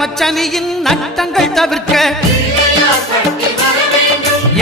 அட்டமச்சனியின் நட்டங்கள் தவிர்க்க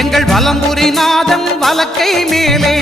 எங்கள் வலம்புரிநாதன் வலக்கை மேலே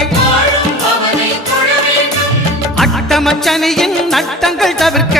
அட்டமச்சனியின் நட்டங்கள் தவிர்க்க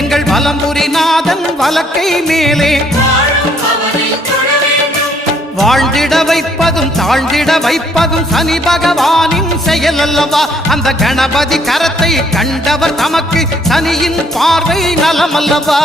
எங்கள் வலம்புரிநாதன் வலக்கை மேலே வாழ்ந்திட வைப்பதும் தாழ்ந்திட வைப்பதும் சனி பகவானின் செயல் அல்லவா அந்த கணபதி கரத்தை கண்டவர் தமக்கு சனியின் பார்வை நலம் அல்லவா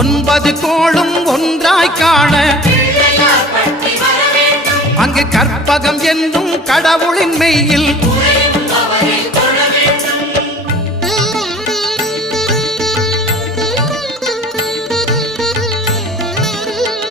ஒன்பது கோளும் ஒன்றாய் காண அங்கு கற்பகம் என்னும் கடவுளின் மெய்யில்